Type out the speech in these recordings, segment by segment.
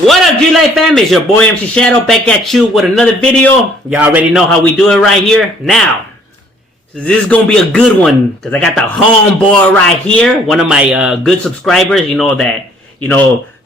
What up, G-Life fam? It's your boy MC Shadow back at you with another video. Y'all already know how we do it right here. Now, this is gonna be a good one because I got the homeboy right here, one of my good subscribers. You know that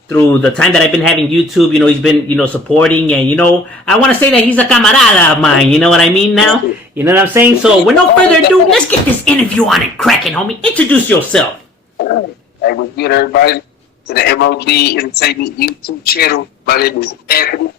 through the time that I've been having YouTube, he's been supporting, and I want to say that he's a camarada of mine. You know what I mean now? You know what I'm saying? So with no further ado, let's get this interview on and cracking, homie. Introduce yourself. Hey, what's good, everybody? To the M.O.D. Entertainment YouTube channel. My name is Anthony.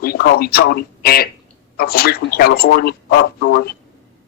You can call me Tony. And I'm from Richmond, California, up north.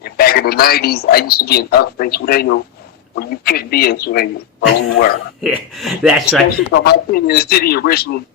And back in the 90s, I used to be in upstate Sureño when you couldn't be in Sureño, but we were. Yeah, that's right. Especially from my opinion, the city of Richmond,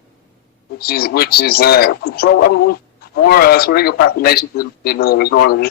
which is control. I mean, more Sureño population than the northern.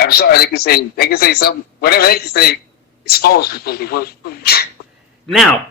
I'm sorry, they can say something, whatever they can say. It's false because it was true. Now,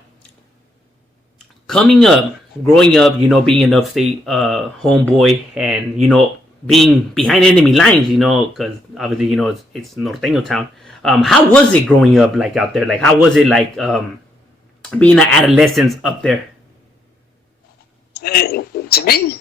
growing up, being an upstate homeboy, and being behind enemy lines, because obviously it's Norteño town. How was it growing up like out there? Like how was it like being an adolescent up there? To me,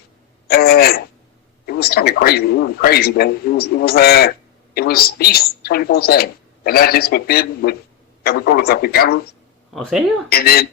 it was kind of crazy. It was crazy, man. It was beef 24/7. And not just with them, with Capricorns Africanos. ¿En serio? And then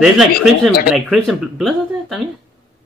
there's like Crips and Bloods out there también?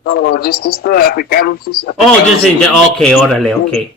No, just the Africanos. Okay, órale, okay.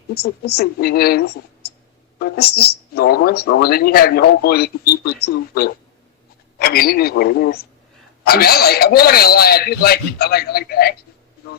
But this is normal. It's normal. Then you have your homeboy that can be for too, but I mean, it is what it is. I mean, I'm not gonna lie. I like the action.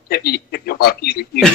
Kept me on my P's and Q's.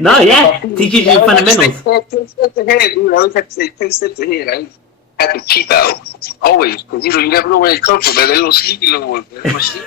No, yeah, teaches you fundamentals. 10 steps ahead, dude. I always have to say 10 steps ahead. I always have to cheap out. Always. Because, you never know where they come from, man. They're little sneaky little ones, man. They're sneaky.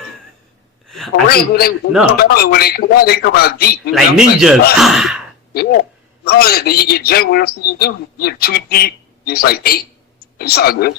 For real, dude. When they come out deep. Dude, like ninjas. Yeah. No, then you get jumped. What else do you do? You get too deep. It's like 8. It's all good.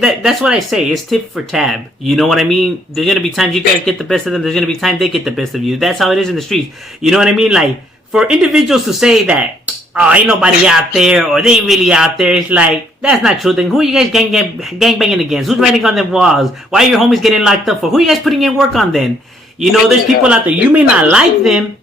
That's what I say. It's tip for tab. You know what I mean? There's going to be times you guys get the best of them. There's going to be times they get the best of you. That's how it is in the streets. You know what I mean? Like, for individuals to say that, oh, ain't nobody out there, or they ain't really out there, it's like, that's not true. Then who are you guys gang banging against? Who's writing on them walls? Why are your homies getting locked up for? Who are you guys putting in work on then? There's people out there. You may not like them,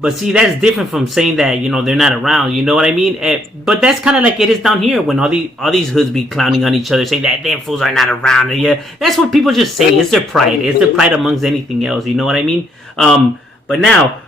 but see, that's different from saying that, they're not around. You know what I mean? But that's kind of like it is down here when all these hoods be clowning on each other, saying that damn fools are not around. And yeah, that's what people just say. It's their pride. It's their pride amongst anything else. You know what I mean? But now,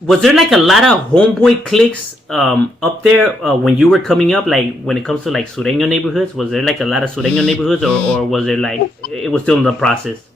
was there like a lot of homeboy cliques up there when you were coming up? Like when it comes to like Sureño neighborhoods, was there like a lot of Sureño neighborhoods, or was there like it was still in the process?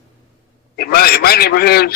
In my neighborhood.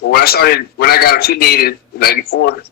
When I got affiliated in '94,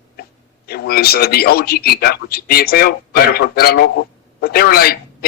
it was the OG clique, which is DFL, better from that local. But they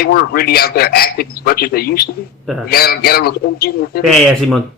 weren't really out there active as much as they used to be. Uh-huh. You got those OG. Yeah, Simon.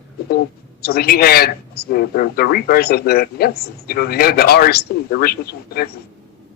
So then you had the reverse of the youngsters, the RST, the Richmond Sureños.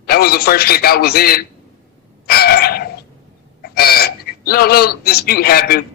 That was the first clique I was in. Little dispute happened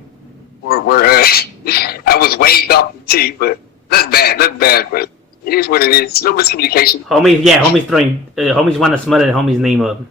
where I was waved off the team, but. Nothing bad, but it is what it is. No miscommunication. Homies want to smother the homie's name up.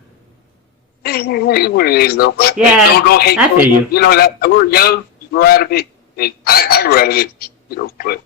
It is what it is, though. But yeah, no hate. I feel you. That we're young, you grow out of it, and I grew out of it. But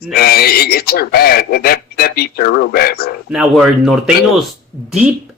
it turned bad. That beef turned real bad, man. Now, were Norteños deep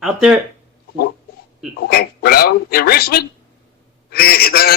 out there? Okay, when I was in Richmond,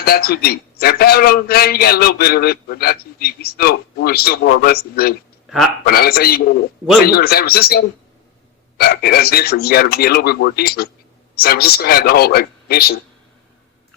not too deep. San Pablo, you got a little bit of it, but not too deep. We were still more arrested than. But now let's say you go to San Francisco. Okay, that's different. You got to be a little bit more deeper. San Francisco had the whole mission.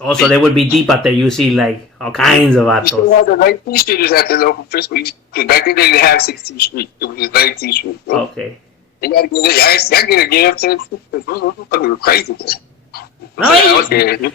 Also, they would be deep out there. You see, like all kinds of vatos. You had the 19th Streeters out there, though, from Frisco. Because back then they didn't have 16th Street. It was just 19th Street. Bro. Okay. You got to get it. I got to get up to it because those were crazy. No,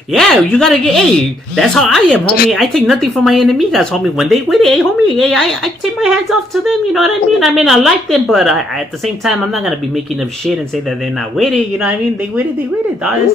yeah, you gotta get. Hey, that's how I am, homie. I take nothing from my enemies, homie. When they with it, hey, homie, hey, I take my hands off to them. You know what I mean? I mean, I like them, but at the same time, I'm not gonna be making up shit and say that they're not with it. You know what I mean? They with it, dog.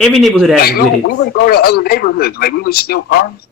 Every neighborhood has with it. We would go to other neighborhoods. Like we would steal cars.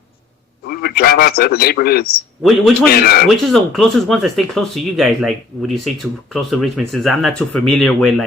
We would drive out to other neighborhoods. Which one? Which is the closest ones that stay close to you guys? Like, would you say too close to Richmond? Since I'm not too familiar with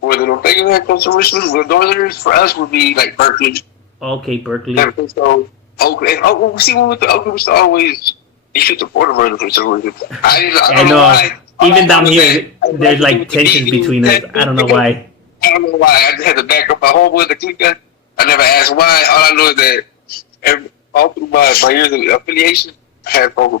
Where the Norteños that close to Richmond, the Northerners for us would be like Berkeley. Okay, Berkeley. San Francisco, Oakland. Oh, see, when we went to Oakland, we used to always be shoot the border runner for some reason. I don't know why. Even down here, there's like tensions between us. I don't know why. I don't know why. I just had to back up my homeboy, the clicker. I never asked why. All I know is that all through my years of affiliation, I had vocal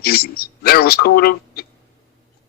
BBs. Never was cool with them,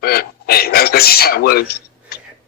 but hey, that's just how it was.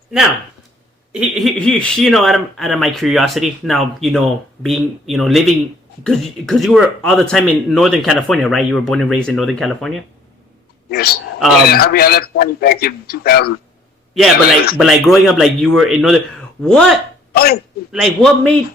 Now, you know, out of my curiosity, now, you know, being, you know, living, because you were all the time in Northern California, right? You were born and raised in Northern California. Yes. I mean, I left County back in 2000. Yeah, but like growing up, like you were in Northern. What? Oh, yeah. Like what made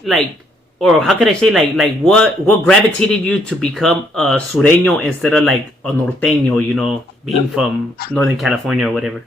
or how can I say like what gravitated you to become a sureño instead of like a norteño? You know, being from Northern California or whatever.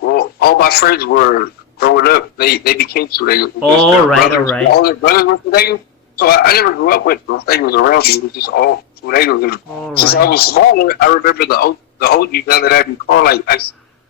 Well, all my friends were growing up. They became sureños. All right. All their brothers were sureños. So I never grew up with norteños around me. It was just all sureños. And since I was smaller, I remember the OG now that I recall. Like I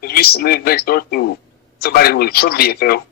used to live next door to somebody who was from VFL.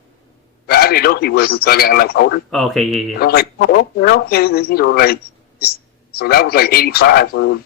But I didn't know he was until I got like older. Oh, okay, yeah. I was like, oh, okay. Then, you know, like, so that was like 85.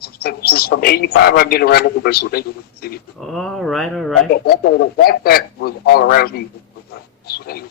Since from 85, I've been around the Sureños with the city. All right. That was all around me with the Sureños.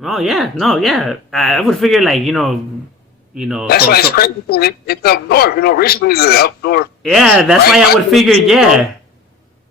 Oh yeah, no, yeah. I would figure like you know. That's why it's crazy because it's up north. You know, Richmond is up north. Yeah, that's why I would figure. Yeah.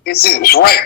It's right.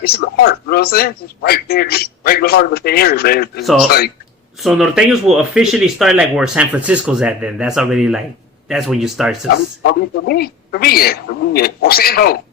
It's in the heart. You know what I'm saying? It's right there, right in the heart of the Bay Area, man. It's so like, so norteños will officially start like where San Francisco's at. Then that's already like that's when you start. To... I mean, for me, yeah. Or San Jose.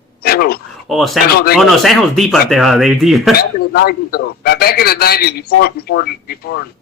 Oh, San Jose's deep out there. Huh? They're deep. Back in the 90s, though. Back in the 90s, before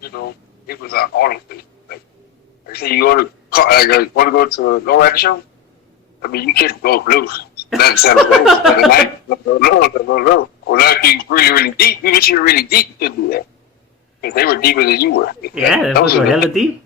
you know, it was all of it. Like I say, you want to go to a lowrider show? I mean, you can't go blues. Not San Jose. No. Well, now if you're really deep, even if you're really deep, you couldn't do that. Because they were deeper than you were. Yeah, those were hella deep.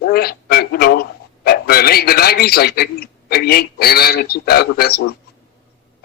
Yeah, but, you know, the late 90s, like 98, 99, and 2000, that's when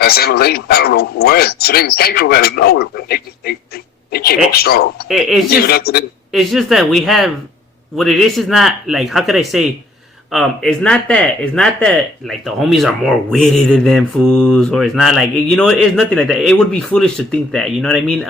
San Jose, I don't know where. So they came from out of nowhere, but they came up strong. It's just that we have, what it is not, like, how could I say, it's not that like the homies are more witty than them fools, or it's not like, you know, it's nothing like that. It would be foolish to think that, you know what I mean?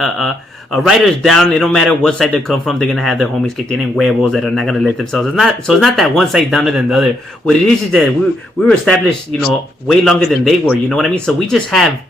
A writer's down, it don't matter what side they come from, they're gonna have their homies que tienen huevos that are not gonna let themselves. It's not that one side downer than the other. What it is that we were established, you know, way longer than they were, you know what I mean? So we just have,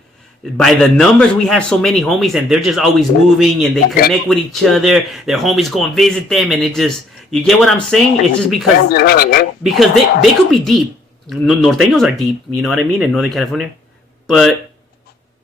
by the numbers, we have so many homies, and they're just always moving, and they connect with each other. Their homies go and visit them, and it just, you get what I'm saying? It's just because they could be deep. Norteños are deep, you know what I mean, in Northern California. But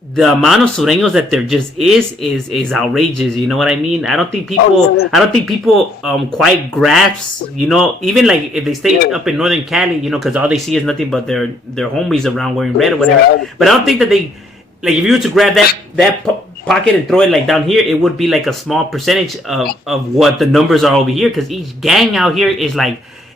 the amount of sureños that there just is outrageous, you know what I mean? I don't think people quite grasp, you know, even like if they stay up in Northern Cali, you know, because all they see is nothing but their homies around wearing red or whatever. But I don't think that they, like, if you were to grab that pocket and throw it like down here, it would be like a small percentage of what the numbers are over here, because each gang out here is like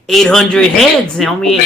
800 heads. You know what I mean?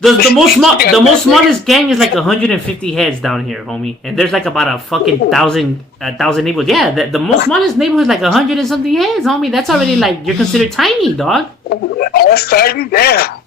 The most smallest gang is like 150 heads down here, homie, and there's like about a fucking thousand neighborhoods. Yeah, the most smallest neighborhood is like 100 and something heads, homie. That's already like, you're considered tiny, dog. That's tiny, yeah.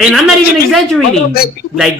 And I'm not even exaggerating. Like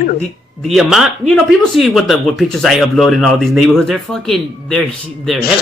the amount, you know, people see what pictures I upload in all these neighborhoods. They're fucking, they're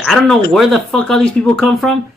I don't know where the fuck all these people come from,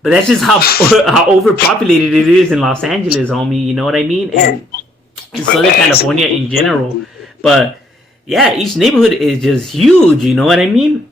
but that's just how overpopulated it is in Los Angeles, homie. You know what I mean? And in Southern California in general. But yeah, each neighborhood is just huge. You know what I mean?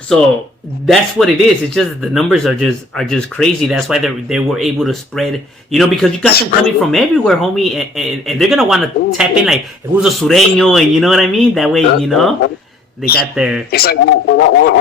So that's what it is. It's just that the numbers are just crazy. That's why they were able to spread, you know, because you got them coming from everywhere, homie, and they're gonna want to tap in like, who's a sureño, and you know what I mean. That way, you know, they got their. It's like when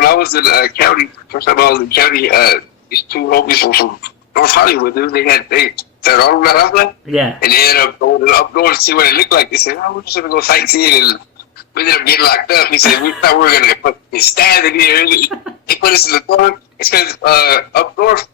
I was in county. First time I was in county, these two homies from North Hollywood, dude, they said, "Oh, not yeah," and they ended up going up north to see what it looked like. They said, "Oh, we're just gonna go sightseeing," and we ended up getting locked up. He said, "We thought we were gonna get stabbed in here." He put us in the dorm. It's because up north,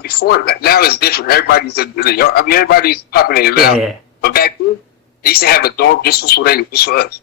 before now it's different. Everybody's in the yard. I mean, everybody's populated now. Yeah. But back then, they used to have a dorm just for Sureños, just for us.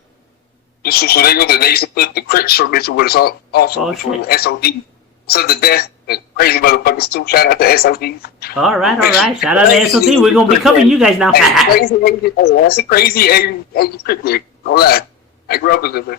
Just for Sureños, and they used to put the crits from it with us also from M.O.D. So the death, the crazy motherfuckers too. Shout out to SODs. All right. Shout out to SOD. We're gonna be covering you guys now. That's a crazy Asian crip there. Don't lie. I grew up with him, man.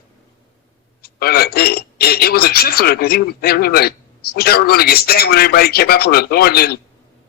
But it was a trip for them because they were like, we thought we were gonna get stabbed when everybody came out from the door, and then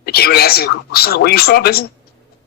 they came and asked us, "What's up? Where you from, business?"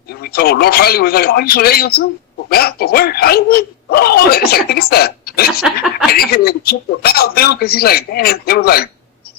And we told North Hollywood, like, "Oh, you from there too? From where? Hollywood? Oh, and it's like, think it's that." And he couldn't trip about, dude, because he's like, damn, there was like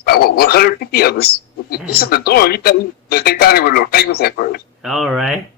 about 150 of us. This is the door. They thought it was Los Angeles at first. All right.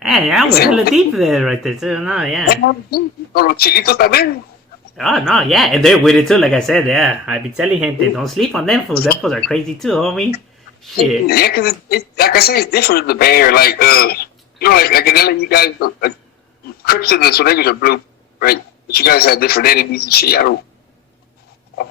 Hey, I was hella deep there right there too. No, yeah. Oh, no, yeah. And they're with it too, like I said, yeah. I be telling him, don't sleep on them fools. Them fools are crazy too, homie. Shit. Yeah, because it's like I said, it's different in the Bay Area. Like, you know, like in LA, you guys, like, Crips and the Sureños are blue, right? But you guys have different enemies and shit. Up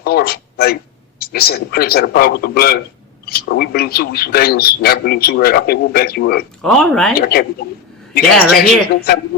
north, like, they said the Crips had a problem with the blood. But we blue too, we Sureños, we got blue too, right? Okay, we'll back you up. All right. Yeah, right here.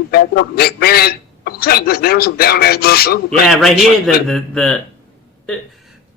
Back up. Man, I'm telling you, there was some down-ass motherfuckers. Yeah, right here, the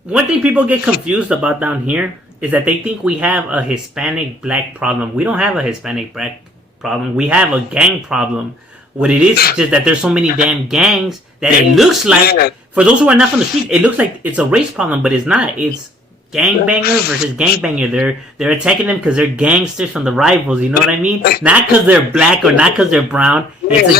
one thing people get confused about down here is that they think we have a Hispanic black problem. We don't have a Hispanic black problem. We have a gang problem. What it is just that there's so many damn gangs that it looks like, for those who are not from the street, it looks like it's a race problem, but it's not. It's gangbanger versus gangbanger. They're attacking them because they're gangsters from the rivals. You know what I mean? Not because they're black or not because they're brown. It's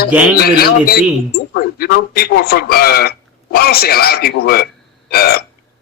a gang-related thing. You know, people from, well, I don't say a lot of people, but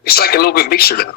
it's like a little bit mixture now.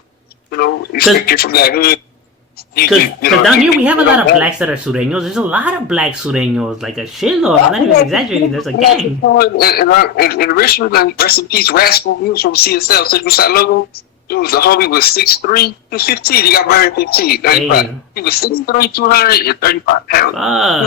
You know, you're from that hood. Because down here we have a lot of blacks that are Sureños. There's a lot of black Sureños, like a shitload. I'm not even exaggerating. There's a gang. In Richmond, like, rest in peace, Rascal, he was from CSL, Central Side Logo. Dude, the homie was 6'3", he was 15, he got married at 15, 35. Hey. He was 6'3", 235 pounds. Oh,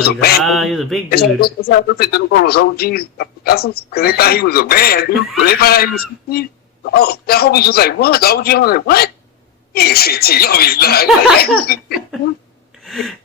he was a big dude. That's how they said those OGs, because they thought he was a man, dude. When they found out he was 15, oh, that homie was like, what? The OG was like, what? He ain't 15, no, he's not.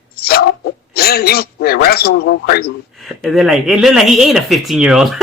So, yeah, Rascal was going crazy. And they're like, it looked like he ate a 15-year-old.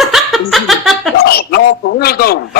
No, for real though.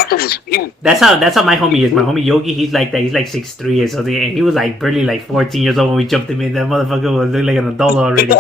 That's how my homie is. My homie Yogi, he's like that. He's like 6'3" or something, and he was like barely like 14 years old when we jumped him in. That motherfucker was looking like an adult already.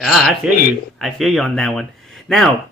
I feel you on that one. Now,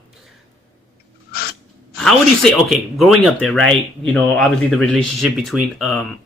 how would you say? Okay, growing up there, right? You know, obviously the relationship between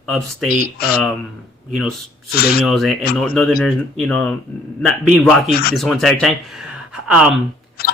upstate, you know, Sureños and Northerners, you know, not being rocky this whole entire time.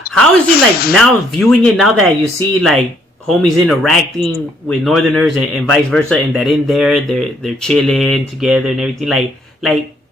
How is it like now viewing it now that you see like homies interacting with Northerners and vice versa, and that in there they're chilling together and everything? Like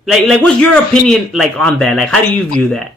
what's your opinion like on that? Like, how do you view that?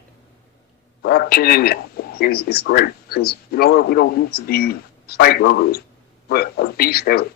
My opinion is great because you know what, we don't need to be fighting over it, but a beef that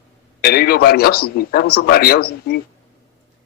ain't nobody else's beef. That was somebody else's beef.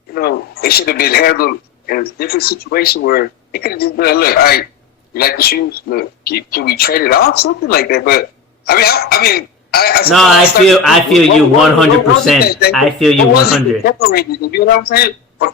You know, it should have been handled in a different situation where it could have just been, look, all right. You like the shoes? Look, can we trade it off? Something like that. But I mean, I feel you 100%. I feel you 100. You know what I'm saying? I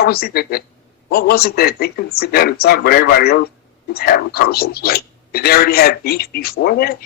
always think that. What was it that they couldn't sit down and talk, but everybody else was having conversations? Like, did they already have beef before that?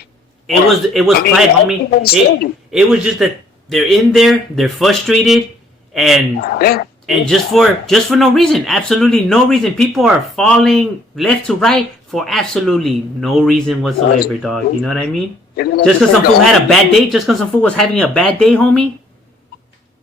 It was pride, homie. It was just that they're in there, they're frustrated, and. Yeah. And just for no reason, absolutely no reason. People are falling left to right for absolutely no reason whatsoever, dog. You know what I mean? Just because some fool had a bad day, just because some fool was having a bad day, homie.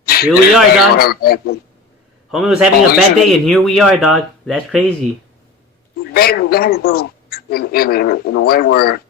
Here we are, dog. Homie was having a bad day, and here we are, dog. That's crazy. Better than that, though, in a way where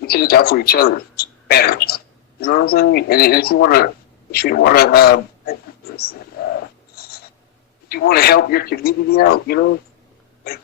we can look out for each other better. You know what I'm saying? And if you want to, if you want to help your community out, you know, like,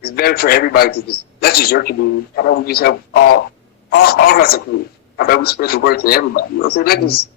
it's better for everybody to just, that's just your community. How about we just help all kinds of community? How about we spread the word to everybody? You know what I'm saying?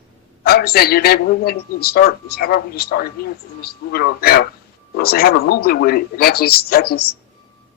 I understand your neighborhood, I just need to start. How about we just start here and just move it on down? You know what I'm saying? Have a movement with it. And that's just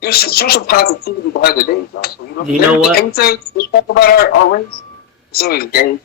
show some positivity behind the names also. You know what? Every time we talk about our race, it's always gay.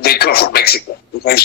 They come from Mexico. It's like,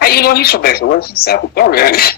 hey, you know, he's from Mexico. What if he's Salvadorian?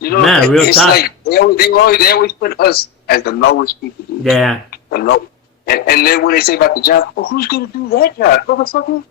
You know, real it's talk. like they always put us as the lowest people. Dude. Yeah. The low. And then when they say about the job, well, who's gonna do that job, motherfucker?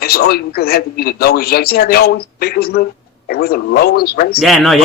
It's always because it has to be the lowest job. See how they always make us look like we're the lowest race? Yeah, no,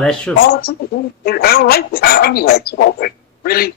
that's true. All the time, and I don't like that. I mean, like, come on, man. Really,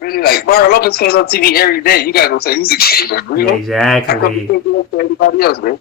like Mario Lopez comes on TV every day. You gotta go say he's a gamer, you know? Exactly. I come to everybody else, man.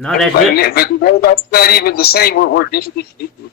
No, that's good. But everybody's not even the same. We're different.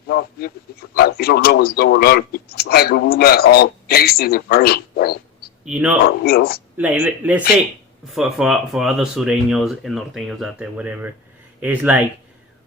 We're all different life. You don't know what's going on. Like, but we're not all gangsters and murderers, man. You know, like let's say for other sureños and norteños out there, whatever, it's like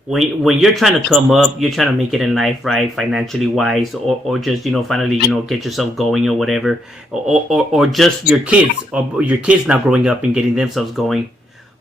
when you're trying to come up, you're trying to make it in life, right, financially wise, or just finally get yourself going or whatever, or just your kids now growing up and getting themselves going.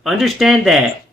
Understand that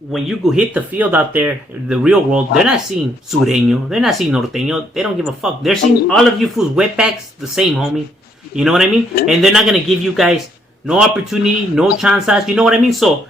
when you go hit the field out there, the real world, they're not seeing sureño, they're not seeing norteño, they don't give a fuck. They're seeing all of you fools wetbacks the same, homie. You know what I mean? And they're not gonna give you guys no opportunity, no chances. You know what I mean? So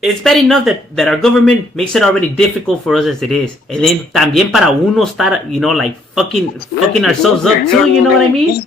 it's bad enough that our government makes it already difficult for us as it is, and then también para uno estar, like fucking ourselves up too. You know what I mean?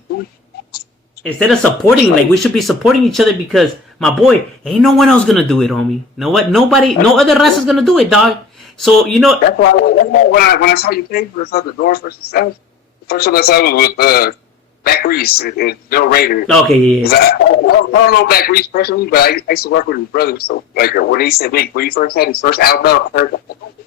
Instead of supporting, like, we should be supporting each other, because my boy, ain't no one else gonna do it, homie. Know what? Nobody, no other raza's gonna do it, dog. So that's why when I saw you pay for the North versus South, the first one I saw was with Mac Reese and Bill Rader. Okay, yeah. I don't know Mac Reese personally, but I used to work with his brother. So, like, when he said, when he first had his first album, I heard,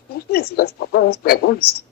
who's this? That's my brother. That's Mac Reese.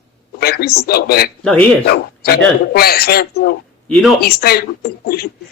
Mac Reese is dope, man. No, he is. No, he does. He's favorite.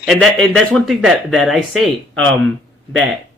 and that's one thing that I say, that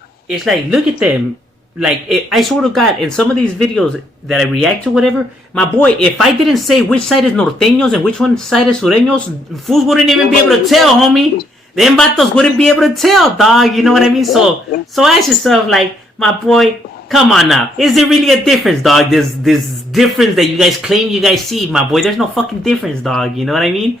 it's like, look at them. Like, I sort of got in some of these videos that I react to, whatever, my boy, if I didn't say which side is norteños and which one side is sureños, fools wouldn't even be able to tell, homie. Them vatos wouldn't be able to tell, dog. You know what I mean? So ask yourself, like, my boy, come on now. Is there really a difference, dog? This difference that you guys claim you guys see, my boy, there's no fucking difference, dog. You know what I mean?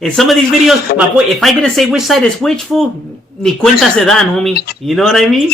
In some of these videos, my boy, if I didn't say which side is which, fool, ni cuenta se dan, homie. You know what I mean?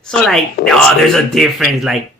So, like, there's a difference. Like,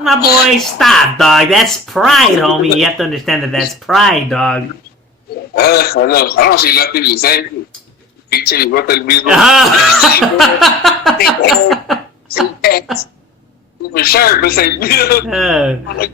my boy, stop, dog. That's pride, homie. You have to understand that that's pride, dog. I know. I don't see nothing to say. Pinche bigote el mismo. Shirt, but say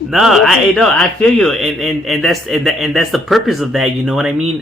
no, I feel you, and that's the purpose of that. You know what I mean?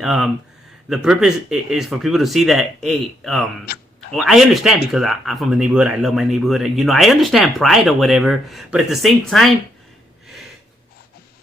The purpose is for people to see that, hey, well, I understand, because I'm from the neighborhood. I love my neighborhood. And, I understand pride or whatever. But at the same time,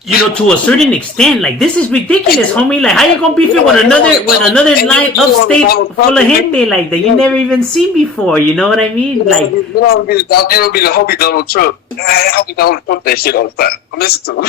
to a certain extent, like, this is ridiculous, homie. Like, how you gonna beef it with another line upstate full of gente, like, that you never even seen before? You know what I mean? Like, it'll be the homie Donald Trump. I hope Donald Trump that shit all the time. I listen to him.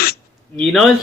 It's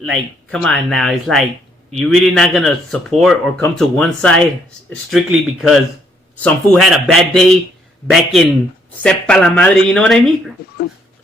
like, come on now. It's like, you really not gonna support or come to one side strictly because some fool had a bad day back in Sepa la Madre, you know what I mean?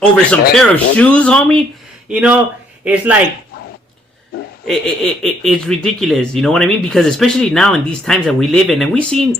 Over some pair of shoes, homie. It's like, it's ridiculous, you know what I mean? Because especially now in these times that we live in, and we seen,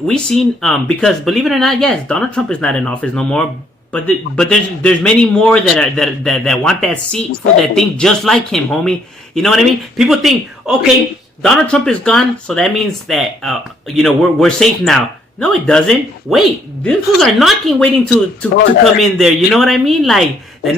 because believe it or not, yes, Donald Trump is not in office no more, but there's many more that want that seat, for that think just like him, homie. You know what I mean? People think, okay, Donald Trump is gone, so that means that we're safe now. No, it doesn't. Wait, these fools are knocking, waiting to come in there. You know what I mean? Like, the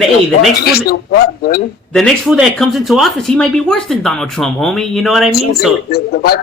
next fool that comes into office, he might be worse than Donald Trump, homie. You know what I mean? So the My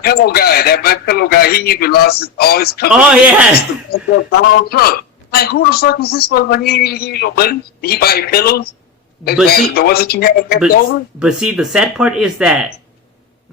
Pillow guy, he even lost all his company. Oh yeah, Donald Trump. Like, who the fuck is this motherfucker? He ain't even give you no money. He buy your pillows. The ones that you have kept over. But see, the sad part is that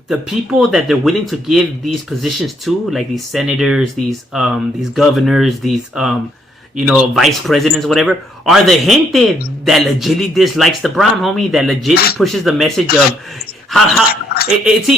the people that they're willing to give these positions to, like these senators, these governors, these vice presidents, whatever, are the gente that legitimately dislikes the brown, homie. That legitimately pushes the message of it's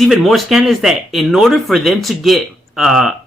even more scandalous that in order for them to get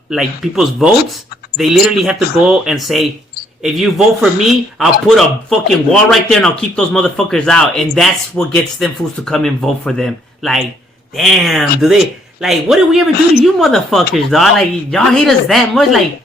like people's votes, they literally have to go and say, if you vote for me, I'll put a fucking wall right there and I'll keep those motherfuckers out. And that's what gets them fools to come and vote for them. Like, damn, do they, like, what did we ever do to you motherfuckers, dog? Like, y'all hate us that much? Like,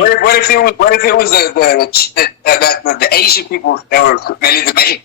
what if it was the Asian people that were mainly the main?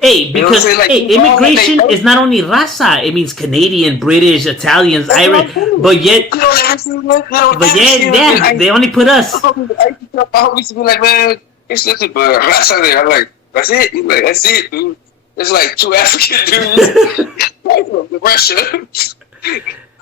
Hey, because immigration is not only raza. It means Canadian, British, Italians, Irish. But yet, they only put us. I used to be like, man, it's nothing but raza there. I'm like, that's it. He's like, that's it, dude. There's like 2 African dudes from Russia.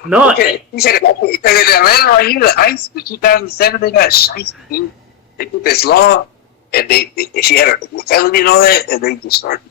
No. Okay. He said, in Atlanta right here, the ICE in 2007, they got shiced, dude. They put this law, and she had a felony and all that, and they just started.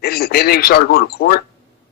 Then they started going to court,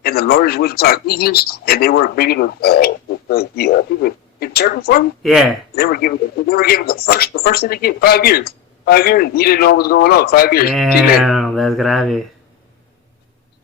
and the lawyers wouldn't talk English, and they weren't bringing the people interpret for them. Yeah. They were giving the first thing they get 5 years. 5 years, he didn't know what was going on. 5 years. Damn, that's grave.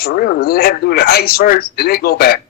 For real, they had to do the ICE first, and then go back.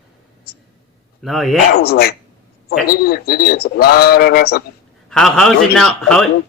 No, yeah. That was like, they did a lot of that stuff. How is it now? I'm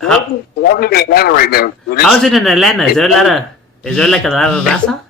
living in Atlanta right now. How is it in Atlanta? Is there like a lot of raza?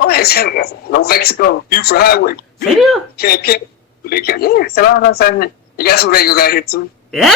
Oh, yeah, it's hell of raza. No Mexico, Buford Highway. Serio? Can't. Yeah, it's a lot of raza. You got some Regals out here too. Yeah.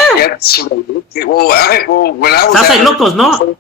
Well, when I was sounds like locals, no?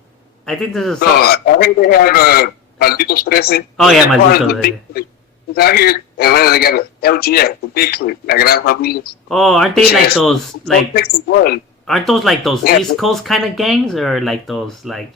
I think this is. No, I think they have Malditos 13. Oh yeah, Malditos. It's out here in Atlanta. They got an LGF, the big clip, La Gran Familia. Oh, aren't they like those like? 61. Aren't those like those East Coast kind of gangs, or like those like?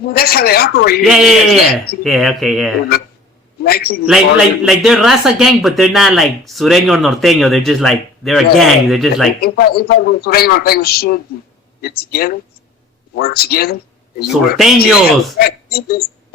Well, that's how they operate. Yeah. Okay, yeah. Like they're raza gang, but they're not like sureño or norteño. They're just like they're a gang. They're just like. If I was sureño or norteño should get together, work together. Surteños.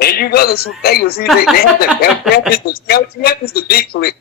And you go to Surteños. See, they have the LGF is the big clique,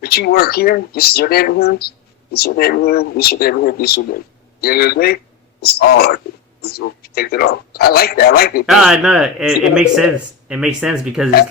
but you work here. This is your neighborhood. This is your neighborhood. This is your neighborhood. This is your neighborhood. At the end of the day, it's all our thing. So protect it all. I like that. I like it. No, it makes sense. It makes sense because it's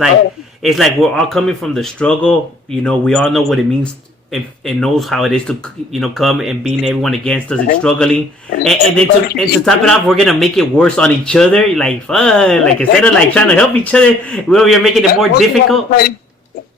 like we're all coming from the struggle. You know, we all know what it means and knows how it is to come and being everyone against us and struggling. And then to top it off, we're gonna make it worse on each other. Like like instead of like trying to help each other, we're making it more difficult.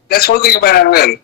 That's one thing about Atlanta.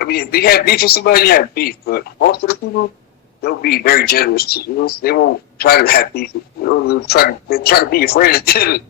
I mean, they have beef with somebody, you have beef, but most of the people, they'll be very generous to you. They won't try to have beef. They'll try to be your friend instead of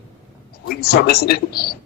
where you from. I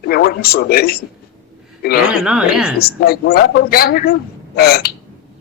mean, where you from, man? Yeah. It's like when I first got here, dude, I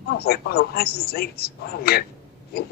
was like, oh, why is this lady smiling at me?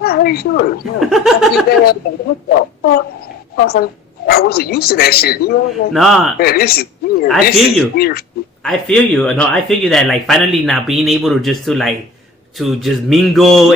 How you doing? What the fuck? I was like, I wasn't used to that shit, dude. Like, man, this is weird. I feel you. Weird. I feel you. No, I feel you that like finally now being able to just mingle.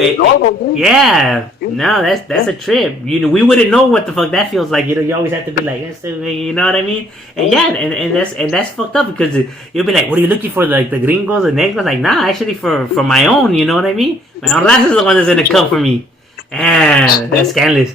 Yeah. No, that's a trip. We wouldn't know what the fuck that feels like. You always have to be like, you know what I mean? And yeah, and that's fucked up because you'll be like, what are you looking for? Like the gringos and negros? Like, nah, actually for my own. You know what I mean? My own raza is the one that's gonna come for me. Ah, that's scandalous.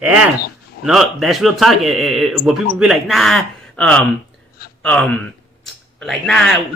Yeah. No, that's real talk. When people be like,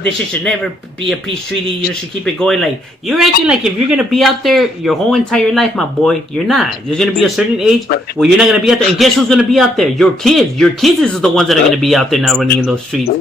this shit should never be a peace treaty. You should keep it going. Like, you're acting like if you're gonna be out there your whole entire life, my boy, you're not. There's gonna be a certain age where you're not gonna be out there. And guess who's gonna be out there? Your kids. Your kids is the ones that are gonna be out there now running in those streets.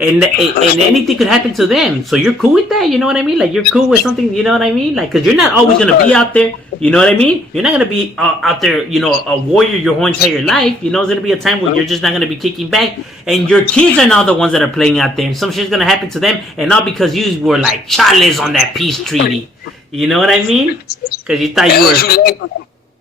And anything could happen to them. So you're cool with that? You know what I mean? Like, you're cool with something, you know what I mean? Like, because you're not always going to be out there. You know what I mean? You're not going to be out there, a warrior your whole entire life. There's going to be a time where you're just not going to be kicking back. And your kids are now the ones that are playing out there. And some shit's going to happen to them. And not because you were like chales on that peace treaty. You know what I mean? Because you thought you were...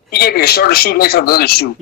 He gave me a shorter shoelace on the other shoe.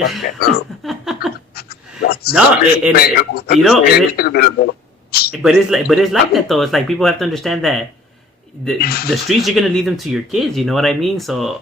But it's like that though. It's like people have to understand that the streets, you're gonna leave them to your kids. You know what I mean? So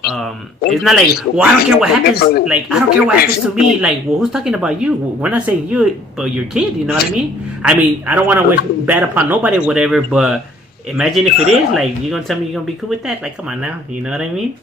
it's not like, well, I don't care what happens. Like, I don't care what happens to me. Like, well, who's talking about you? We're not saying you, but your kid. You know what I mean? I don't want to wish bad upon nobody, or whatever. But imagine if it is. Like, you're gonna tell me you're gonna be cool with that? Like, come on now. You know what I mean?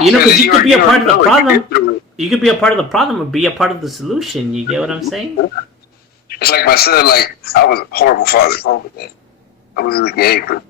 Because you could be a part of the problem. You could be a part of the problem or be a part of the solution. You get what I'm saying? It's like my son, like, I was a horrible father. Oh, man. I was really gay, but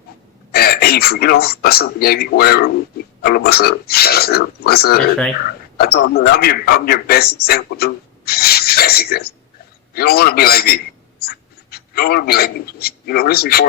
my son forgave me, whatever. I love my son. Shout out to my son. That's right. I told him, I'm your best example, dude. Best example. You don't want to be like me. You don't want to be like me.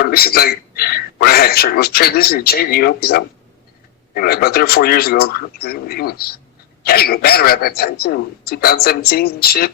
This is like when I had church. Was transitioning changing, because I'm like about 3 or 4 years ago. Cali was bad around that time too. 2017 and shit.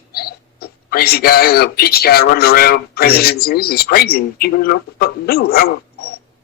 Crazy guy, peach guy running around president. This is crazy. People don't know what the fuck to do.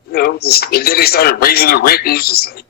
And then they started raising the rent. It was just like,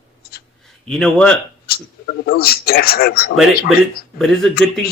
you know what? But it's a good thing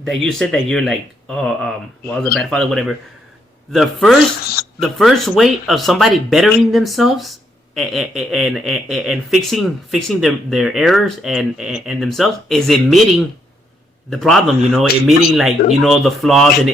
that you said that you're like, well, I was a bad father, whatever. The first way of somebody bettering themselves and fixing their errors and themselves is admitting the problem, admitting the flaws and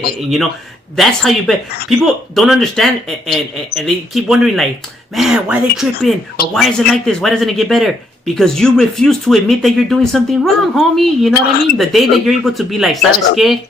that's how you bet. People don't understand and they keep wondering like, man, why are they tripping? Or why is it like this? Why doesn't it get better? Because you refuse to admit that you're doing something wrong, homie. You know what I mean? The day that you're able to be like, ¿sabes qué?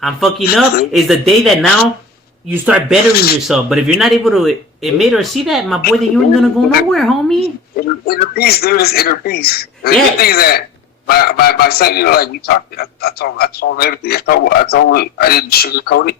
I'm fucking up is the day that now you start bettering yourself. But if you're not able to admit or see that, my boy, then you ain't gonna go nowhere, homie. Inner peace, dude, is inner peace. The yeah. good thing is that my son, like we talked, I told him everything. I told him I didn't sugarcoat it.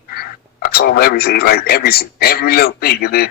I told him everything, like everything, every little thing, and then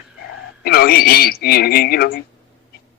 he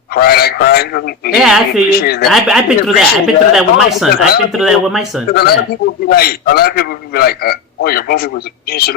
cried. I cried. Yeah, I feel you. I've been through that. I've been through that with my son. I've been through that with my son. A lot of people be like, oh, your brother was a bitch.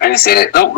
I didn't say that. No.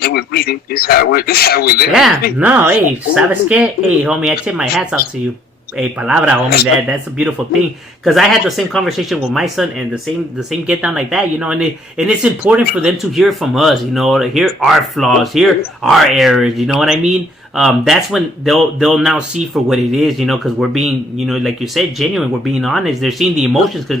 It was me. This how we live. Yeah, no, hey, ¿sabes qué? Hey, homie, I tip my hats off to you. Hey, palabra, homie, that's a beautiful thing. Because I had the same conversation with my son and the same get down like that, and it's important for them to hear from us, to hear our flaws, hear our errors, you know what I mean? That's when they'll now see for what it is, because we're being, like you said, genuine. We're being honest. They're seeing the emotions because,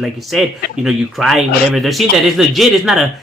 like you said, you cry and whatever. They're seeing that it's legit. It's not a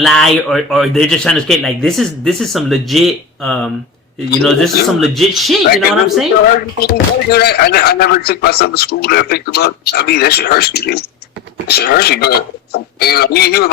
lie or they're just trying to skate. Like this is some legit. This is some legit shit. You know what I'm saying? I never took my son to school and I picked him up. I mean, that shit hurts me, dude. That shit hurts me, but he was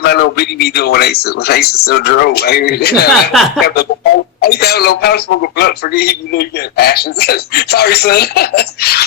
my little bitty me doing when I used to sell drugs. I used to have a little pouch smoke a blunt for me. You get ashes. Sorry, son.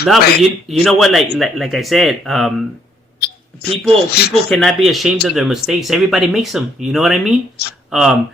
No, but you know what? Like I said, people cannot be ashamed of their mistakes. Everybody makes them. You know what I mean? The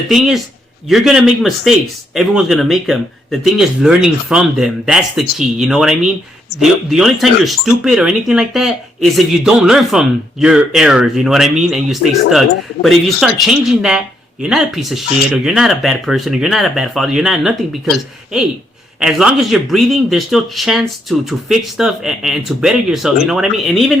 thing is, you're gonna make mistakes. Everyone's gonna make them. The thing is learning from them. That's the key. You know what I mean? The only time you're stupid or anything like that is if you don't learn from your errors. You know what I mean? And you stay stuck. But if you start changing that, you're not a piece of shit, or you're not a bad person, or you're not a bad father. You're not nothing because, hey, as long as you're breathing, there's still chance to fix stuff and to better yourself. You know what I mean? And even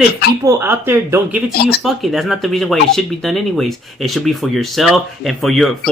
if people out there don't give it to you, fuck it. That's not the reason why it should be done anyways. It should be for yourself and for your loved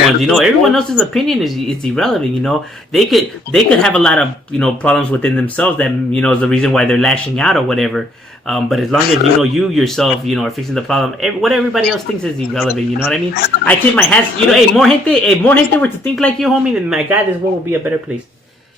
ones. Everyone else's opinion is irrelevant. They could have a lot of problems within themselves that is the reason why they're lashing out or whatever. But as long as you yourself are fixing the problem, what everybody else thinks is irrelevant. You know what I mean? I tip my hats. Hey, more gente were to think like you, homie, then my God, this world will be a better place.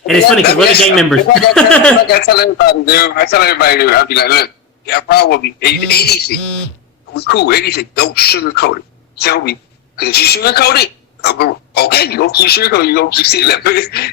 And it's funny because we're the gang members. I tell everybody, dude. I'll be like, look, you got a problem with me. Anything, we cool. Anything, don't sugarcoat it. Tell me, because if you sugarcoat it, I'm going, okay, you go keep sugarcoating. You go keep seeing that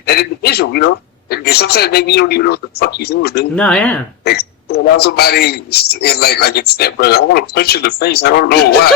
individual. And sometimes maybe you don't even know what the fuck you're doing, dude. No, yeah. Now somebody like it's that brother. I want to punch you in the face. I don't know why.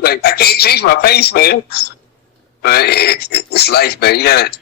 Like I can't change my face, man. But it's life, man. You gotta.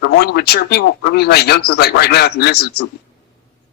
The more you mature, people. I mean, like youngsters, like right now, if you listen to me,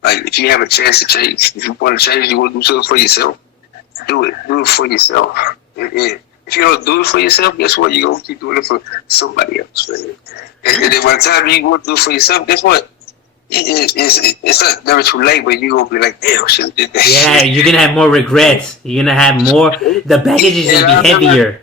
like if you have a chance to change, if you want to change, you want to do something for yourself. Do it. Do it for yourself. If you don't do it for yourself, guess what? You're gonna keep doing it for somebody else, man. And then by the time you want to do it for yourself, guess what? It's not never too late, but you're gonna be like, damn, I should have did that. Yeah, shit. You're gonna have more regrets. You're gonna have more. The baggage is gonna be heavier.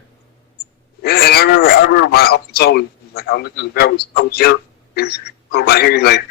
And I remember my uncle told me, like, I was looking at the mirror, I was young, and pulled my hair, he's like,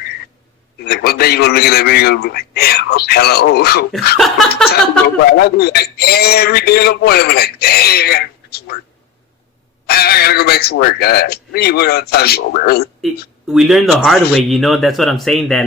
one day you're gonna look at that mirror, you're gonna be like, damn, I'm hella old. Time go by, and I do it like every day in the morning. I'm like, damn, I gotta go back to work. Leave it on time go, man. We learn the hard way, that's what I'm saying. That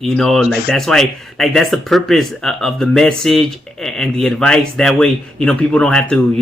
that's why, that's the purpose of the message and the advice. That way, people don't have to,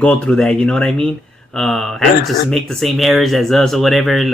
go through that. You know what I mean? Having to make the same errors as us or whatever.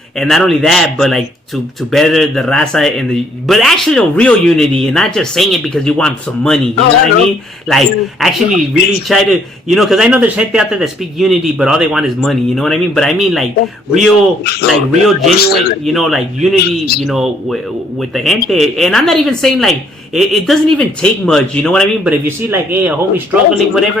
and not only that, but like to better the raza and but actually a real unity, and not just saying it because you want some money. You know what I mean? Like actually really try to, because I know there's gente out there that speak unity, but all they want is money. You know what I mean? But I mean like real genuine, like unity, with the gente. And I'm not even saying like it doesn't even take much. You know what I mean? But if you see like, hey, a homie struggling, whatever,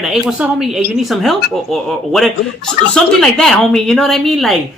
like, hey, what's up, homie? Hey, you need some help or whatever, something like that, homie. You know what I mean? Like.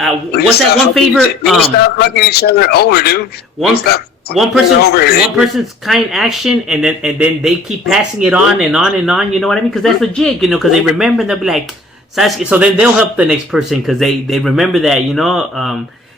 What's that one favor? Stop fucking each other over, dude. One person's kind action, and then they keep passing it on and on and on. You know what I mean? Because that's legit. Because they remember, and they'll be like, so then they'll help the next person because they remember that.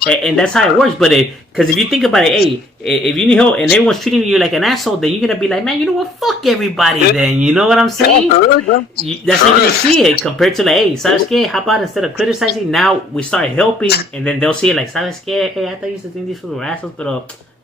And that's how it works. But because if you think about it, hey, if you need help and everyone's treating you like an asshole, then you're gonna be like, man, you know what? Fuck everybody. Then you know what I'm saying? That's how you're gonna see it compared to like, hey, ¿sabes qué? How about instead of criticizing, now we start helping, and then they'll see it like, ¿sabes qué? Hey, I thought you used to think these people were assholes, but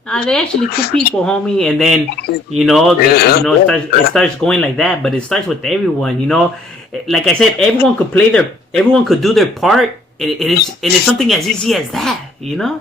nah, they're actually cool people, homie. And then it starts going like that. But it starts with everyone. Like I said, everyone could do their part. It's something as easy as that, Yeah,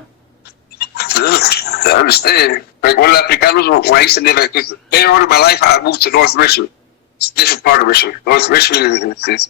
I understand. Like one of the Africanos, when I used to live at, because later on in my life, I moved to North Richmond. It's a different part of Richmond. North Richmond is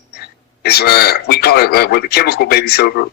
we call it where the chemical babies come from.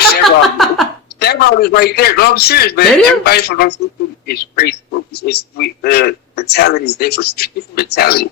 Chevron is right there. No, I'm serious, man. Everybody from North Richmond is crazy. The mentality is different. It's different mentality.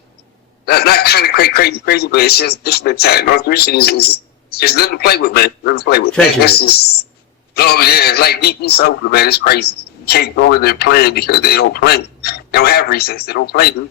Not kind of crazy, but it's just different mentality. North Richmond is just nothing to play with, man. Nothing to play with. That's just, it's like deep East Oakland, man. It's crazy. You can't go in there playing because they don't play. They don't have recess. They don't play, dude.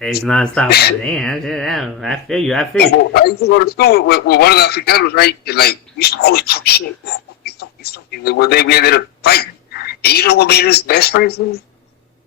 It's non-stop. Damn, I feel you. I used to go to school with one of the Africanos, right? And like, we used to always talk shit, man. And then one day we ended up fighting. And you know what made us best friends, dude?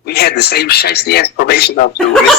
We had the same shiesty-ass probation officer. We're going to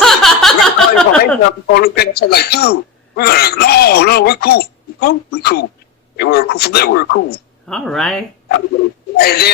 call your probation officer before we pick up. Like, dude, no, we're cool. We cool. And we were cool from there. We were cool. All right. And then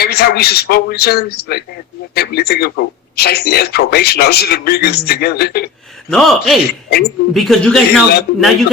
every time we used to smoke with each other, it's like, man, I can't really take a shiesty-ass probation officer to bring us together. No, hey, because you guys now you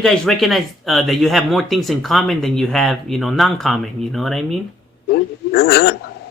guys recognize that you have more things in common than you have, non-common. You know what I mean?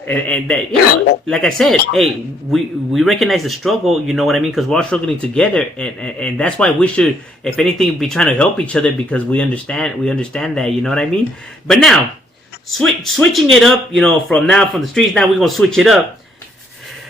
And that, like I said, hey, we recognize the struggle, you know what I mean? Because we're all struggling together, and that's why we should, if anything, be trying to help each other because we understand that, you know what I mean? But now, switching it up, from the streets, now we're gonna switch it up,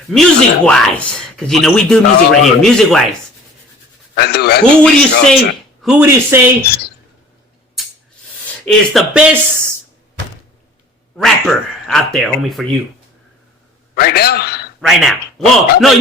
music-wise, because we do music right here, music-wise. I do. Who would you say is the best rapper out there, homie, for you? Right now? Right now. Well, no.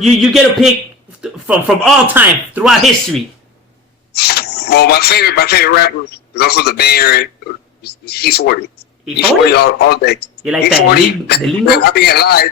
You get a pick from all time throughout history. Well, my favorite rapper is also the Bay Area. E40. E40 all day. You like E40, that? The lingo? I mean, live.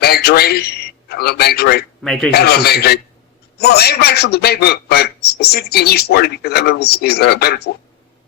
Mac Dre. I love Mac Dre. I love Mac Dre. Well, everybody from the Bay, but specifically E40 because I love his metaphor.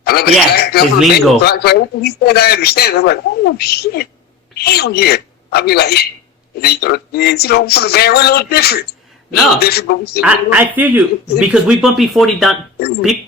I love it. Yeah, his lingo. So everything he said, I understand. I'm like, oh shit, hell yeah. I'll be like, from the Bay, we're a little different. No, I feel you because we bump E40 down.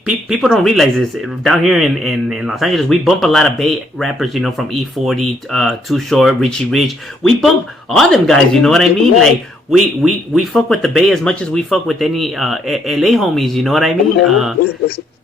People don't realize this down here in Los Angeles. We bump a lot of Bay rappers, from E40, Too Short, Richie Rich. We bump all them guys. You know what I mean? Like we fuck with the Bay as much as we fuck with any LA homies. You know what I mean?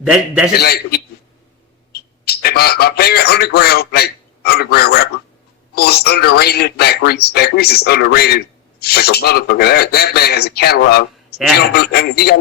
That's just. And my favorite underground rapper, most underrated, Mac Reese. Mac Reese is underrated like a motherfucker. That man has a catalog. Yeah. He got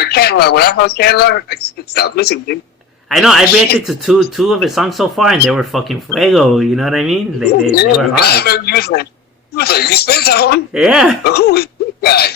a catalog. When I found his catalog, I just couldn't stop listening to him. I know. I reacted to two of his songs so far, and they were fucking fuego. You know what I mean? They were hard. I remember you was like, you spent time, homie? Yeah. But who is this guy?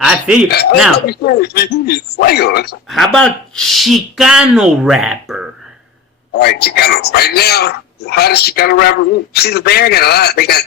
I feel you. Now, how about Chicano rapper? All right, Chicano. Right now, the hottest Chicano rapper. See, the Bay Area got a lot. They got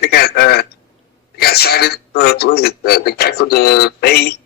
signed. What is it? The guy from the Bay,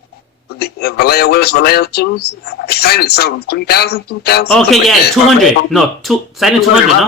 Vallejo West, Vallejo Tunes. Signed some 3,000, 2,000. Okay, yeah, like 200. No, signed 200. No. My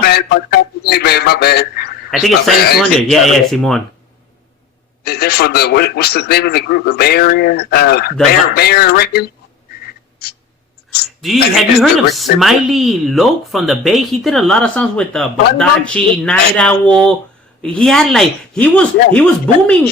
bad. I think it's signed 200. Yeah, Simon. They're from the what's the name of the group? The Bay Area. Bay Area Records. Have you heard of Smiley Loke from the Bay? He did a lot of songs with Badachi, Night Owl. He had he was booming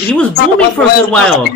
for a good while.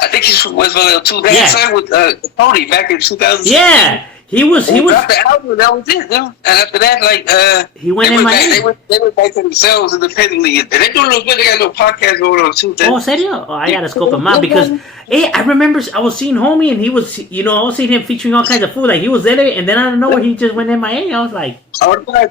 I think he's from West Vallejo too. They had signed with Tony back in 2000. Yeah. He dropped the album, that was it. And after that, he went in they went back to themselves independently. And they doing a little good. They got a little podcast going on too. Oh, serio? Oh, I gotta scope him out because I remember I was seeing Homie and he was, I was seeing him featuring all kinds of food. Like he was there and then I don't know where he just went MIA. I was like, who I like?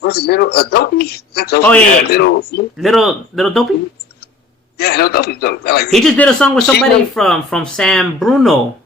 Was it Little Dopey? Oh yeah, Little Dopey. Yeah, Little Dopey's dope. I like. He just did a song with somebody from San Bruno.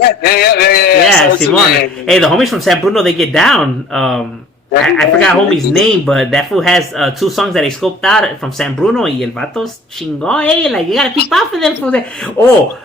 Yeah, Simon. Hey, the homies from San Bruno, they get down. I forgot homie's name, but that fool has 2 songs that he scoped out from San Bruno. Y el vato's chingón. Hey, you gotta keep up for them fools. Oh,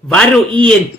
Barrio E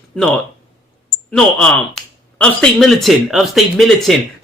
Upstate Militant.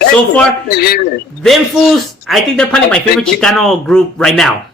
So far, them fools, I think they're probably my favorite Chicano group right now.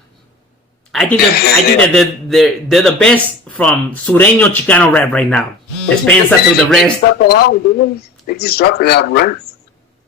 I think that they're the best from Sureño Chicano rap right now. Despensa to the rest. They just dropped an album, right?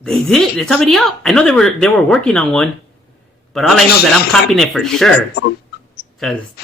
They did. It's already out. I know they were working on one, but all I know is that I'm copying it for sure. Cause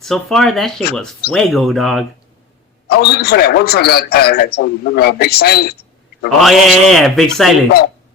so far that shit was fuego, dog. I was looking for that one song I had told you. Remember Big Silent? Oh yeah, Big Silent.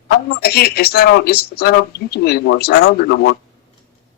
I don't know. It's not on YouTube anymore. It's not on there no more.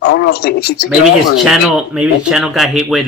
I don't know if he took maybe his channel got hit with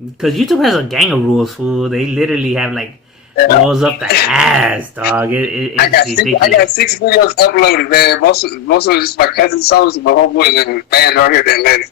because YouTube has a gang of rules, fool. They literally have balls up the ass, dog. It's ridiculous. I got 6 videos uploaded, man. Most of it is my cousin's songs and my homeboys and the band right here in Atlanta.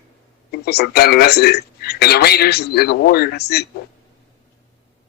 He put some thunder, that's it. And the Raiders and the Warriors, that's it.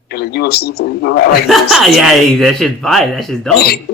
And the UFC thing, I like UFC. Yeah, that shit's fine. That shit's dope. Nick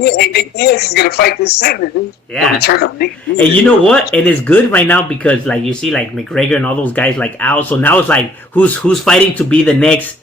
Diaz is gonna fight this Saturday, dude. Yeah. Turn up Nick Diaz. And you know what? And it's good right now because you see McGregor and all those guys out. So now it's who's fighting to be the next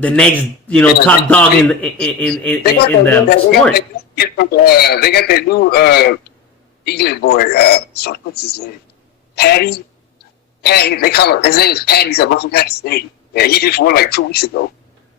top dog in the sport. They got that new England boy. What's his name? Patty. They call him. His name is Patty. So I forgot his name. Yeah, he just won 2 weeks ago.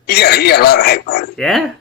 He got a lot of hype on it. Yeah.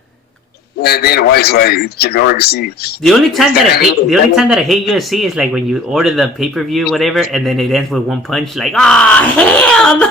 Yeah, Dana White's can already see. The only time that I hate UFC is when you order the pay-per-view, whatever, and then it ends with one punch. Hell no!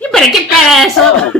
You better get that ass up.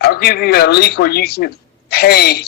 I'll give you a link where you can pay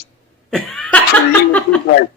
for the UFC.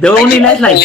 The only that's I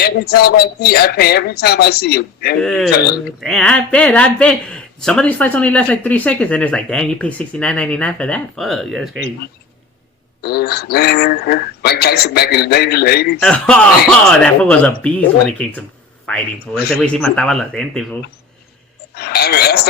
pay every time I see him. Damn, I bet. Some of these fights only last 3 seconds, and it's damn, you pay $69.99 for that? Fuck, that's crazy. Mike Tyson back in the day in the 80s. Oh, that fool was a beast when it came to fighting, fool. Ese güey sí mataba a la gente, fool. I mean, that's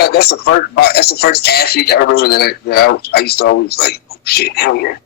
the first athlete I remember that I used to always oh shit, hell yeah.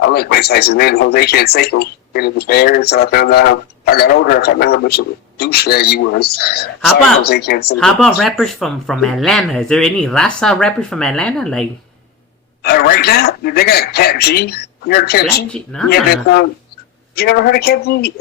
I like Mike Tyson. Then Jose Canseco in the Bears, and I found out I got older. I found out how much of a douchebag he was. How about rappers from Atlanta? Is there any Raza rappers from Atlanta? Right now, they got Cap G. You heard Cap G? Nah. Yeah, that song. You never heard of Cap G?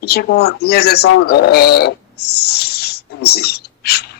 He came on. He has that song. Let me see.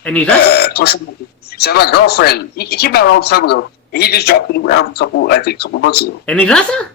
Any Raza? So my girlfriend. He came out a long time ago. He just dropped a new album a couple months ago. Any Raza?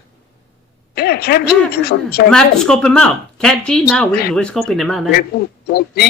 Yeah, Cap G. I'm gonna have to scope him out. Cap G, now we're scoping him out now. Cap G, they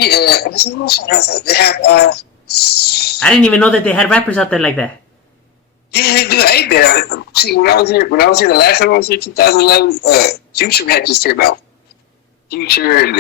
have I didn't even know that they had rappers out there like that. Yeah, they do. Ain't there? See, when I was here the last time I was here, 2011, Future had just came out. Future and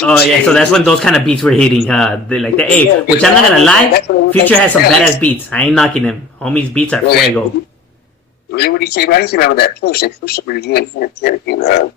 oh yeah, so that's when those kind of beats were hitting, huh? Hey, which I'm not gonna lie, Future has some badass beats. I ain't knocking him. Homie's beats are fuego. When he came out with that push. They pushed him really good. He had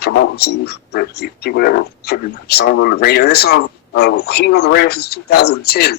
promoting to people that were putting songs on the radio. This song, he was on the radio since 2010.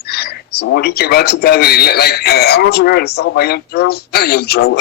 So when he came out 2011, I don't know if you heard the song by Young Dro. Not Young Dro.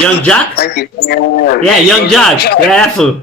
Young Jock? Yeah, Young Jock. Yeah, fool.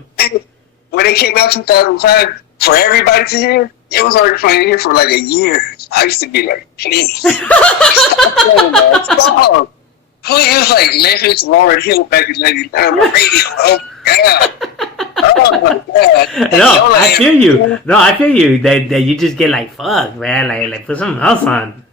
When they came out 2005, for everybody to hear, it was already playing here for a year. I used to be please. Stop playing, man. Stop. Please, it was Netflix Lauryn Hill back in 99 on the radio. Oh, God. Oh, my God. No, I feel you. No, I feel you. That you just get fuck, man. Put something else on.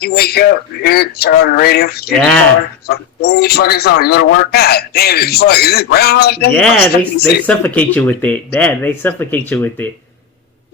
You wake up, you turn on the radio, fucking song. You go to work. God damn it, fuck! Is it Groundhog Day? Yeah, they suffocate you with it. Yeah, they suffocate you with it.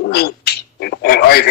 And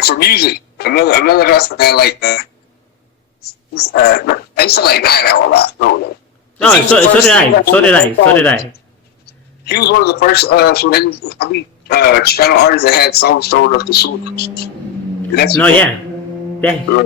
for music, another artist that I like I used to like Night Owl a lot. No, so did I. He was one of the first Chicano artists that had songs thrown up the sewer.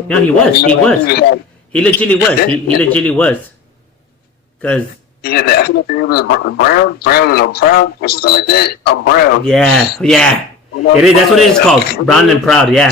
No, he was. He legitimately was. Cause I feel like the name was Brown, and I'm proud, or something like that. I'm Brown. Yeah. It is. That's what it is called. Brown and Proud. Yeah.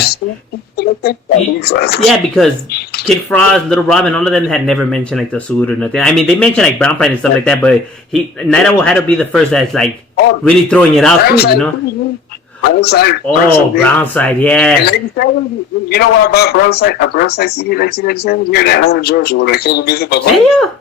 Yeah, because Kid Frost, Little Robin, all of them had never mentioned like the suit or nothing. I mean, they mentioned like Brown Pride and stuff like that, but Night Owl had to be the first that's like really throwing it out, you know. Brownside, yeah. You know what about Brownside? A Brownside CD 1997? Here in Atlanta, Georgia, when I came to visit my mom. Yeah.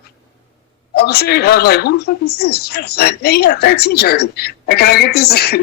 I was serious. I was like, who the fuck is this? I was like, hey, you got 13 jersey. Can I get this?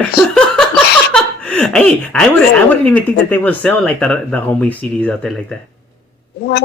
Hey, I wouldn't even think that they would sell like the homie CDs out there like that. Well, I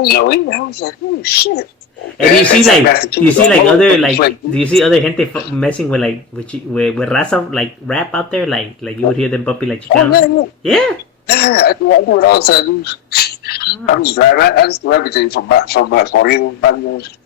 was like, oh shit. And do you see other gente messing with like with raza like rap out there like you would hear them puppy like Chicano? Yeah. I do it all the time, dude. I'm just driving. I just do everything from corrido, bangos,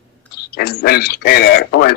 and el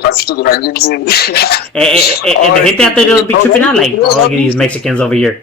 pasito duranguense. And the gente out there will be tripping out like, oh, look at these Mexicans over here.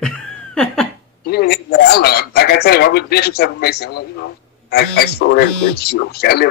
I don't know. Like I tell you, I'm a different type of Mexican. Like, you know, I explore everything.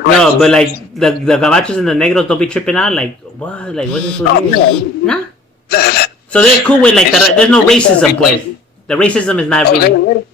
No, but like the gabachos and the negros don't be tripping out. Like what? Like what's this? Nah. So they're cool with like there's no racism, pues. The racism is not really.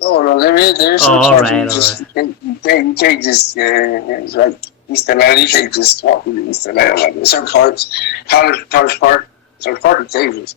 No, there is. All right. You can't just like East Atlanta. You can't just walk into East Atlanta. Like certain parts, College Park, certain part is dangerous.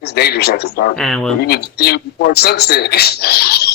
It's dangerous after dark. Even before sunset.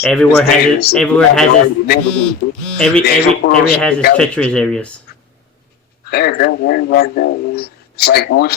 Everywhere has its treacherous areas. It's like one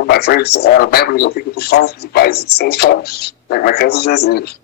of my friends to Alabama to go pick up a car. He buys it same car, like my cousin does, and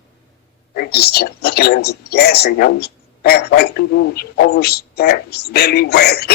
they just kept looking into the gas and young half white people overstacked, belly wet.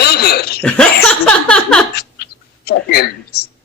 Fucking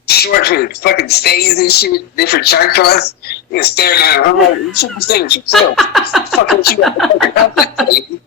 short with fucking stains and shit, different chanclas. You're staring at him. I'm like, you should be staring at yourself. Fucking what you got the fucking outfit.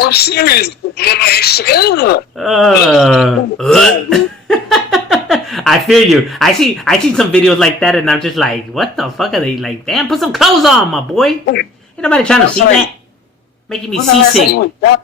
I'm serious. I feel you. I see some videos like that, and I'm just like, what the fuck are they like? Damn, put some clothes on, my boy. Ain't nobody trying to see that. Making me seasick. I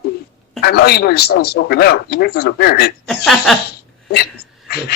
know you know your stomach's open up. You make this a beard.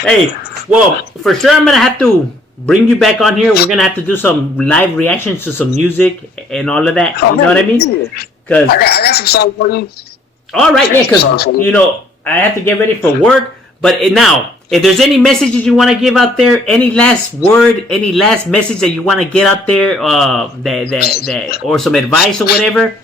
Hey, well, for sure I'm gonna have to bring you back on here. We're gonna have to do some live reactions to some music and all of that. You know what I mean? Cause I got some songs for you. All right, yeah, because you know I have to get ready for work. But now, if there's any messages you want to give out there, any last word, any last message that you want to get out there, that or some advice or whatever,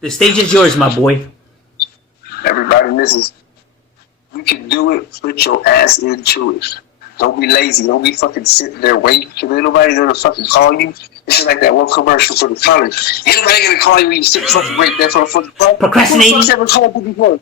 the stage is yours, my boy. Everybody listens. You can do it. Put your ass into it. Don't be lazy. Don't be fucking sitting there waiting because ain't nobody gonna fucking call you. This is like that one commercial for the college. Ain't nobody gonna call you when you sit fucking right there for a fucking call. Procrastinating. Who the fuck's ever called you before?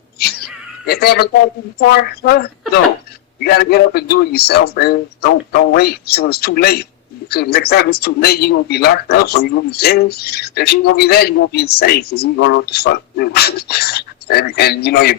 If they ever called you before, huh? No. You gotta get up and do it yourself, man. Don't wait until it's too late. Because next time it's too late, you're gonna be locked up or you're gonna be dead. If you're gonna be there, you're gonna be insane because you're gonna know what the fuck to do. and you know, you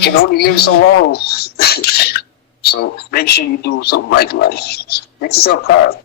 can only live so long. So make sure you do something right in life. Make yourself proud.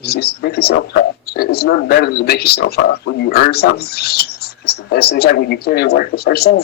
Just make yourself proud. It's nothing better than to make yourself proud. When you earn something, it's the best thing. It's like when you put in work the first time.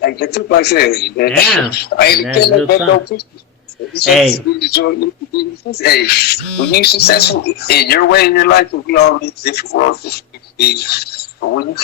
Like the Tupac said, yeah. I ain't killing but no pictures. Hey, when you're successful in your way in your life, we all live different worlds, different things. But when you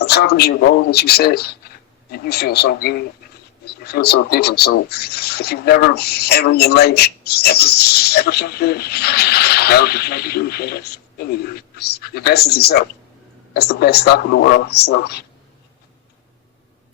accomplish your goals that you set, you feel so good. You feel so different. So if you've never ever in your life ever felt good, that was the time to do it. Invest in yourself. That's the best stock in the world. So.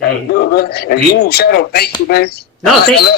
Hey, and you, Shadow, thank you, man. No, thank you. I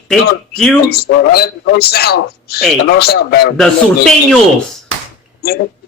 let the north sound. Hey, the north sound battle. The Surteños.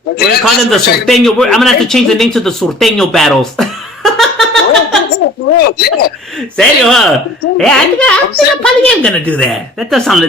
We're gonna call them the Surteño. I'm gonna have to change the name to the Surteño battles. Yeah. Serio, huh? Yeah, I think I probably am gonna do that. That does sound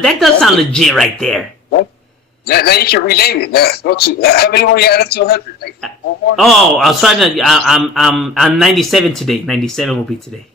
legit right there. Now you can rename it. Now, go to how many more you add up to 100? Like one more? Oh, I was trying to. I'm 97 today. 97 will be today.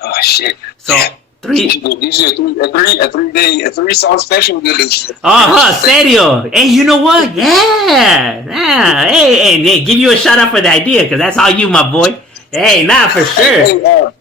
Oh shit! So yeah. These are a 3-song special. Serio? Hey, you know what? Yeah. Hey, give you a shout out for the idea because that's all you, my boy. Hey, for sure.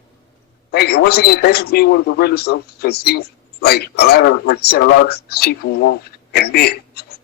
Once again, thanks for being one of the realest stuff because like a lot of people won't admit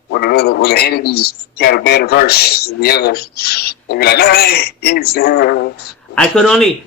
when the enemies got a better verse than the other. They be like,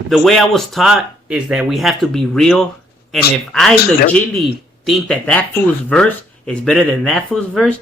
the way I was taught is that we have to be real, and if I legitimately think that fool's verse is better than that fool's verse,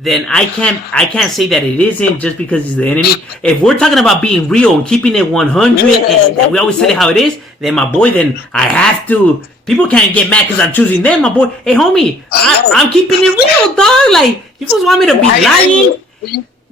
then I can't say that it isn't just because he's the enemy. If we're talking about being real and keeping it 100, and we always say it how it is, then my boy, then I have to. People can't get mad because I'm choosing them, my boy. Hey, homie, I'm keeping it real, dog. Like, you just want me to be lying?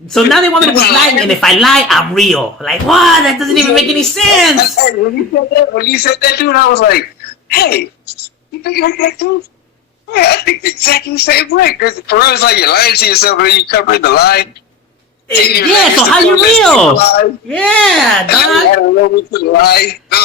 So now they want me to be lying, and if I lie, I'm real. Like, what? That doesn't even make any sense. When you said that, dude, I was like, hey, you think like that, dude? Yeah, I think exactly the same way. Because for real, it's like you're lying to yourself and then you cover in the lie. Yeah, so how you real? Yeah, dog. I had a little bit to the lie. No.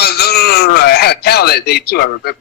I had a towel that day, too, I remember.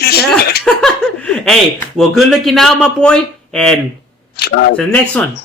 Yeah. Hey, well, good looking out, my boy. And to the next one.